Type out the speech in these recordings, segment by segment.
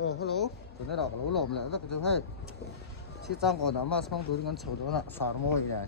hello. Tôi nói đọc lỗ lồm lại rất là hay. Chị trang còn đã mà xong tôi ngắn sầu đó là xả môi này.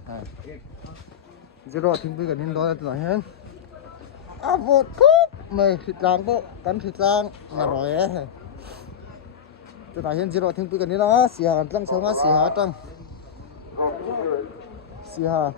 Giờ đó thì bây giờ nên đó là hết. À một cúp mày thịt rang bộ cắn thịt rang mà rồi ấy. Tôi nói hiện giờ đó thì bây giờ nên đó xì hà trăng sớm á xì hà trăng. Xì hà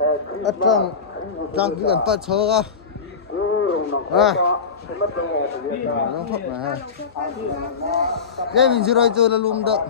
ớt trăng trăng bây giờ bắt sâu á. Nó phật mà. Cái mình giờ rồi là luôn đó.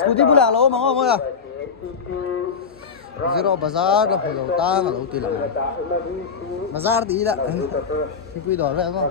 Scooty pula lo mga mo ya. Zero bazaar da ho ta ma lo ti la. Bazaar di da. Ki kui dor ra mo.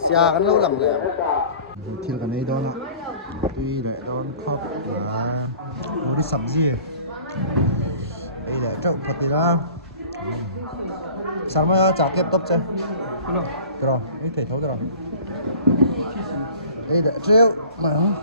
Xia kan lâu lằng lẹ. Thiên cái này đó nè, tuy lại đó khóc là nó đi sắm gì, đây là trộn Phật thì đó, sáng mai chả kẹp tóc chưa, rồi, cái thể thấu rồi, đây là treo mà không,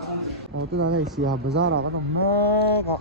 tức là này xì hạt bây giờ là cái đồng nó có,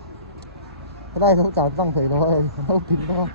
cái đây không chả tăng thấy thôi, không tính đâu,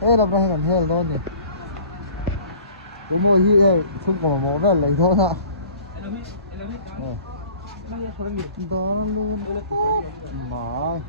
thế là đây còn hell luôn nhỉ, cái mùi hi này không có mỏ cái lấy thôi ạ. Đó luôn mà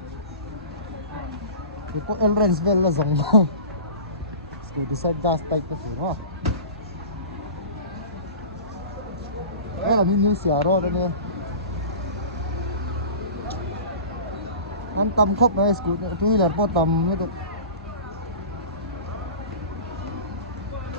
thì có entrance vel là giống không scooty side gas type cái thứ đó đây là mini xả rồi đây nè anh tầm khóc này scooty tuy là có tầm như thế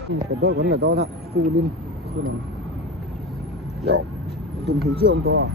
cái đó vẫn là đó nè phu linh cái này đấy từng thị trường to à.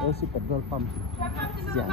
Đây là petrol pump. Dạ.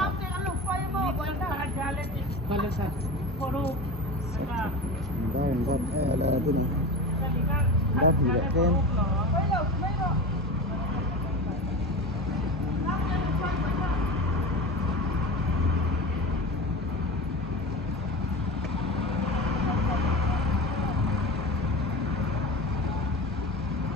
Đây là thế này. Đây thì lại thêm.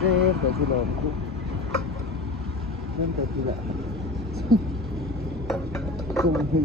Thêm cái gì đó cũng nên cái gì lại cùng thì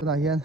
là hiền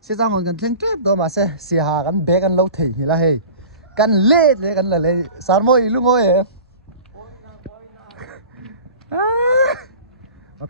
sẽ ra một cái trip đó mà sẽ xì hà gắn bé gắn lâu thỉnh thì là hề gắn lê để gắn là lê sáng môi lúc ngồi em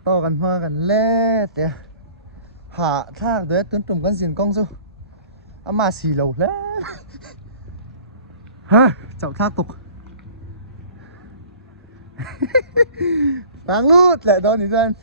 to gắn hoa gắn lê để hạ thang đấy tuấn trùng gắn xin công su mà xì lầu lắm ha chậu thác tục đáng lút lẹ đó thì dân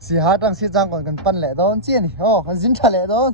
xì hát đang xì giang còn cần pan lẹ đó chi này còn dính trả lẹ đó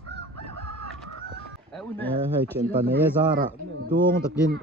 hay chuyện pan này ra rồi chuông tập kinh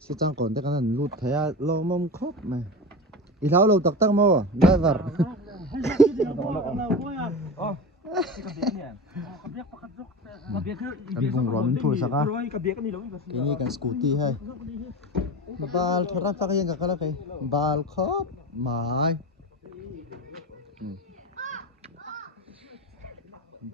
xì giang còn cái này lút thấy lo mông khóc mà đi tháo lâu tắc tắc mò driver kan bung romin phu saka ini kan scooty hai bal thora pak yang kakala kai bal khop mai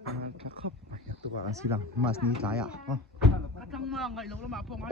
bal khop tu kan silang mas ni tai à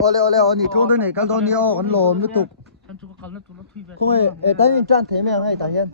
ole ole oni thong đây này kan thong ni o kan lom nu tuk không ai tai min tran thế mẹ hay tai hiền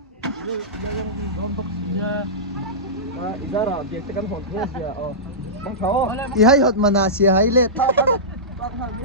Izara object kan hon thế gì à bang tháo hay hot mana xì hay lết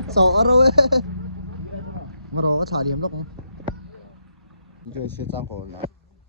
sọ rồi mà rồi có xả điểm đó không chơi xe trang còn là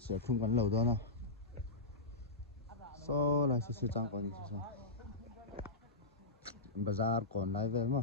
sẽ không gắn lầu đó nào so là xe trang còn gì sao bazaar còn lại về mà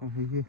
hay gì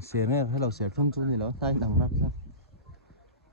xe này hay là xe không chú này đó tay đằng nắp sao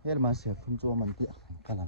hết mà xe không cho mình tiện cả lắm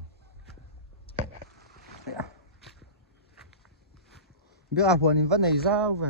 biết à phần vẫn này ra về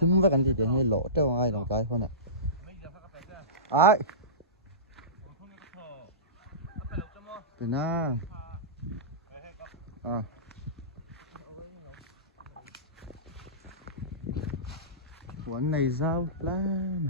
không phải cái gì để hay lỗ treo ai đồng cái con này ai từ na à quán này rau lắm.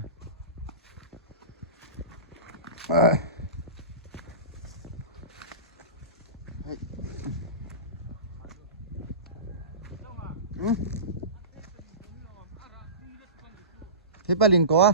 Thế bà linh có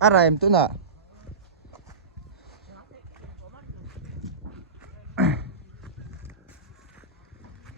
à ra em tôi nè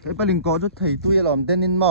thế bà linh có chút thầy tôi làm tên in mà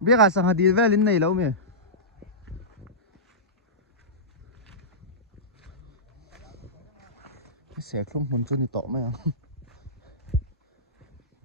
biết à sang đi về lên này lâu mày cái xe không muốn cho đi tỏ mày à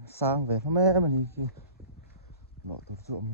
sang về thăm mẹ mình đi nọ tôi trộm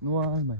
nuôi mày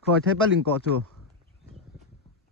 khỏi thấy bà linh có chưa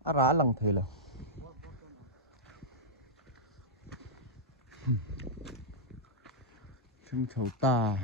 à rá lằng thầy là trưng chầu ta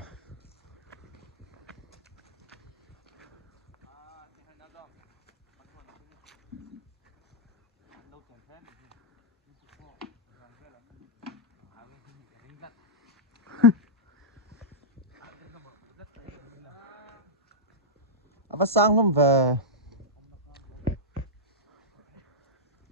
bắt sang lắm về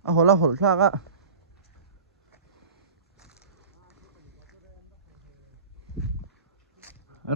à hồi là hồi khác á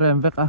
rèm vét à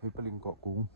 thấy bà linh cọ cũng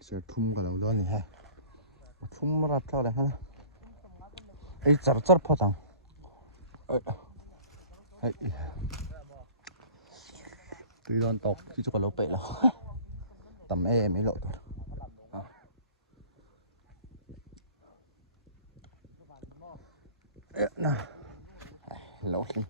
sẽ thum cả đầu đó này ha thum ra theo này ha ấy chở chở phao thằng ấy tuy đòn tộc chứ cho cả lỗ bể là tầm mấy lộ thôi nè lỗ xin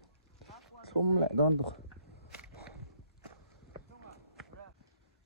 thum lại đòn thôi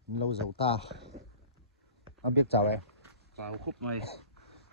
lâu dấu ta nó biết chào em vào khúc này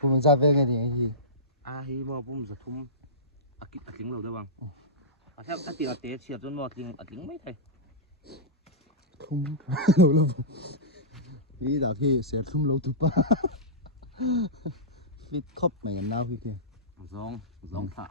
cùng ra về cái gì hi mà bùm giật thum tiếng lâu đấy bằng theo các tiền tế chiết cho nó tiếng mấy thầy không lâu lâu ý đạo thì sẽ không lâu thứ ba fit khóc mày nào kia giống thả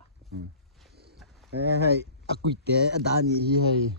hay quỷ té đa nhị hay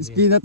spinach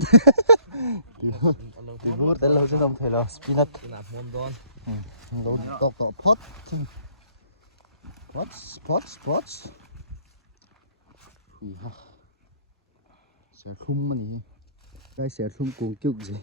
thì bữa tới lâu chứ không thể là spinach lâu to pot gì ha sẽ khung mà nhỉ đây sẽ khung cuồng kiểu gì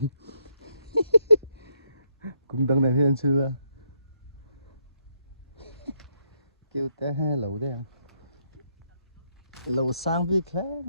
cũng đang này hiện xưa kêu té hai lẩu đây à lẩu sang vi khác